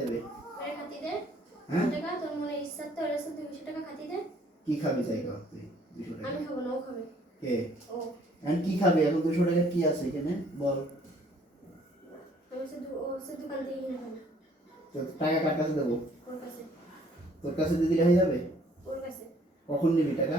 দেবে আরে খাতি দে হ্যাঁ টাকা তোর মনে ইচ্ছা তো এর সাথে 200 টাকা খাতি দে কি খাবি জায়গা তুই 200 টাকা আমি খাবো না ও খাবে কে ও এখন কি খাবি এখন 200 টাকা কি আছে এখানে বল আমি সে দোকান থেকে কিনে খাবো তো টাকা কার কাছে দেবো ওর কাছে তোর কাছে দিয়ে দিলে হয়ে যাবে ওর কাছে কখন নিবি টাকা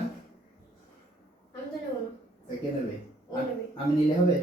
আমি তো নেবো না তা কে নেবে ও নেবে আমি নিলে হবে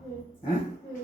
হুম হ্যাঁ হুম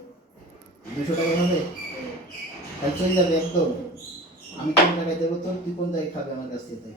200 টাকা হবে হুম তাহলে চলে যাবে একদম আমি কোন টাকায় দেবো তোর তুই কোন জায়গায় খাবে আমার কাছ থেকে তাই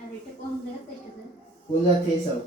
আর এটা কোন জায়গা থেকে দেন কোন জায়গা থেকে চাও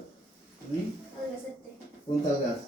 তুমি ওর কাছে তে কোন তাল গাছ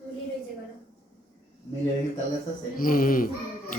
মিলি রই জায়গাটা মিলে রেখে তাল গাছ আছে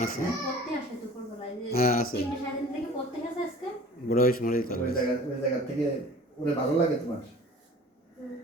আছে পড়তে আসে তো করবেলায় যে হ্যাঁ আছে 3:30 থেকে পড়তে গেছে আজকে বড় হইস মরেই তাহলে ওই জায়গা থেকে ওরে ভালো লাগে তোমার হুম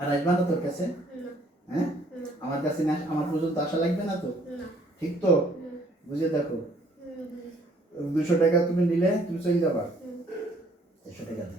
আর আসবা না তোর কাছে না হ্যাঁ হুম আমার কাছে না আমার পর্যন্ত আসা লাগবে না তো না ঠিক তো হুম বুঝে দেখো হুম 200 টাকা তুমি নিলে তুমি চলে যাবা হুম 100 টাকা দে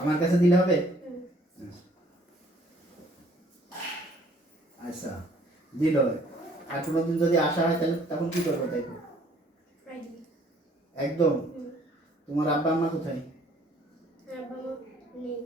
আমার কাছে দিলে হবে হুম আচ্ছা দিল আর কোনোদিন যদি আসা হয় তাহলে তখন কি করবো দেখো ফ্রাইডে একদম হুম তোমার আব্বা আম্মা কোথায় আর বাবা নেই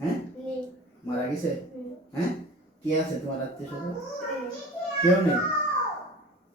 হ্যাঁ নেই মারা গেছে হুম হ্যাঁ কে আছে তোমার আত্মীয় স্বজন নেই কেউ নেই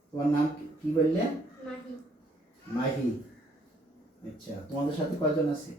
তোমার নাম কি বললে মাহি মাহি আচ্ছা তোমাদের সাথে কয়জন আছে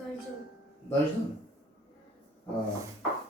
10 জন 10 জন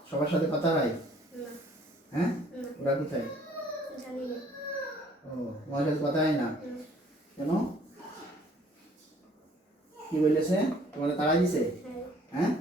সবার সাথে কথা হয় না হ্যাঁ না ওরা কোথায় জানি না ও তোমার সাথে কথা হয় না হুম কেন কি বলেছে তোমার তাড়া দিছে হ্যাঁ হ্যাঁ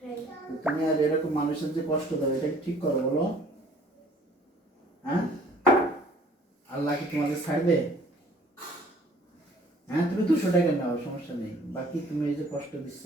হ্যাঁ তো তুমি আর এরকম মানুষের যে কষ্ট দেবে এটা কি ঠিক করো বলো হ্যাঁ আল্লাহ কি তোমাদের ছাড়বে হ্যাঁ তুমি 200 টাকা নাও সমস্যা নেই বাকি তুমি এই যে কষ্ট দিচ্ছ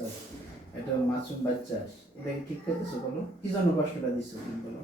এটা মাসুম বাচ্চা এটা কি ঠিক করতেছো বলো কি জন্য কষ্টটা দিচ্ছ তুমি বলো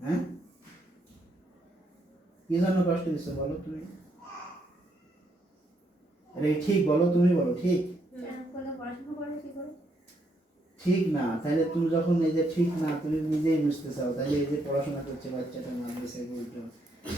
হ্যাঁ কি জন্য কষ্ট দিচ্ছ বলো তুমি এটা কি ঠিক বলো তুমি বলো ঠিক কোনো পড়াশোনা করে কি করে ঠিক না তাহলে তুমি যখন এই যে ঠিক না তুমি নিজেই বুঝতে চাও তাহলে এই যে পড়াশোনা করছে বাচ্চাটা মাদ্রাসায় বলছো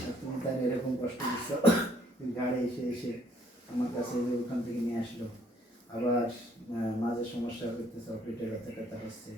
আর তুমি তাহলে এরকম কষ্ট দিচ্ছ গাড়ি এসে এসে আমার কাছে যে ওখান থেকে নিয়ে আসলো আবার মাঝে সমস্যা করতে চাও পেটে ব্যথা ট্যাথা হচ্ছে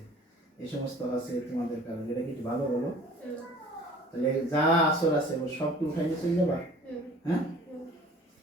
এই সমস্ত আছে তোমাদের কারণে এটা কি ভালো বলো তাহলে যা আসর আছে ওর সব কি উঠাই নিয়ে চলে যাবা হ্যাঁ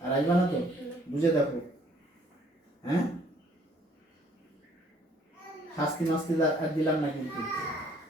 আর আসবা না তো বুঝে দেখো হ্যাঁ শাস্তি মাস্তি আর দিলাম না কিন্তু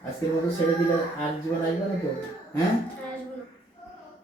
আজকের মতো ছেড়ে দিলে আর জীবন আসবে না তো হ্যাঁ আসবো না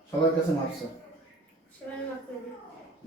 সবার কাছে মাপছো সবাই মাফ করে দিন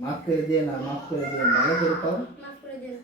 মাফ করে দিয়ে না মাফ করে দিয়ে ভালো করে পাও মাফ করে দিন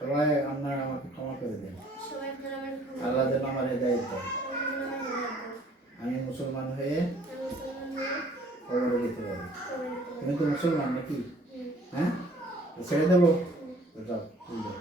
সবাই আপনার আমাকে ক্ষমা করে দেন সবাই আপনারা আমার ক্ষমা আল্লাহ যেন আমার হেদায়ত দেয় আল্লাহ যেন আমার হেদায়েত দেন। আমি মুসলমান হয়ে আমি মুসলমান হয়ে খবরে যেতে পারি কবরে যেতে পারি। তুমি তো মুসলমান নাকি হুম, হ্যাঁ তো ছেড়ে দেবো হুম। তো যাও চলে যাও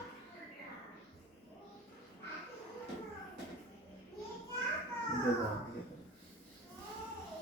দিয়ে দাও, দিয়ে দাও।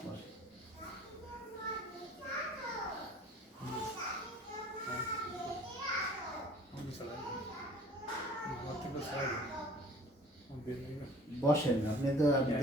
বস। বসেন আপনি তো আপনি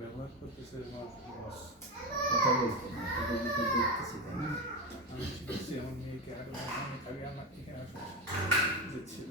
ব্যবহার করতেছে বস কথা বলছেন কথা বলতে দেখতেছি তাই না আমি শিখেছি আমার মেয়েকে আগে অনেক আগে আমার এখানে ছিল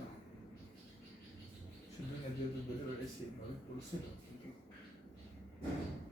শুধু যেহেতু বেড়ে বেড়েছি ভাবে পড়ছিল কিন্তু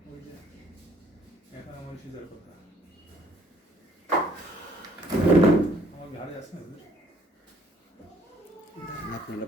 ওই যে এখন আমার সিজার কথা আমার ঘাড়ে আছে না আপনারা